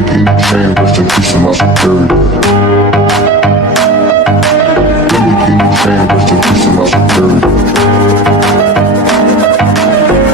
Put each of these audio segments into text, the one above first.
me king the chain, rest in peace of my security. Give me king the chain, rest in peace of my security.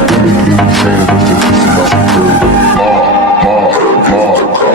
Give me king the chain, rest in peace of my security.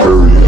Period.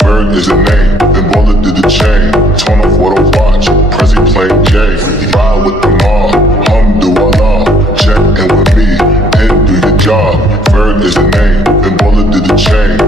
Ferg is a name, then Baller did the chain. Torn off what I watch, Prezi playing J. Ride with the mob, alhamdulillah. Check in with me, and do your job. Ferg is a name, then Baller did the chain.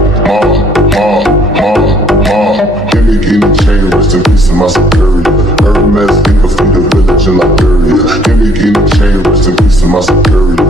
Give me king the chain, rest in peace of my security. Hermes, think of feed a village in Liberia. Give me king the chain, rest in peace of my security.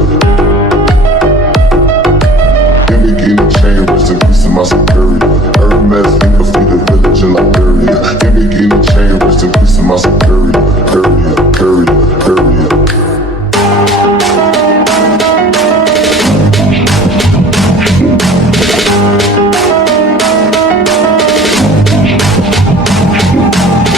Give me king the chain, rest in peace of my security. Hermes, think of feed a village in Liberia. Give me king the chain, rest in peace of my security. Period.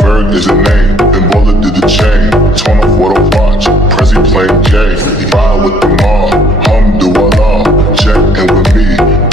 Ferg is a name, then Baller did the chain. Torn off what I watch, Prezi playing J. Ride with the mob, alhamdulillah. Check in with me,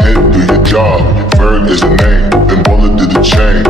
and do your job. Ferg is a name, then Baller did the chain.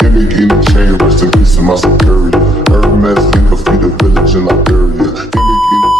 Give me king the chain, rest in peace of my security. Hermes, think of feed a village in Liberia. Give me king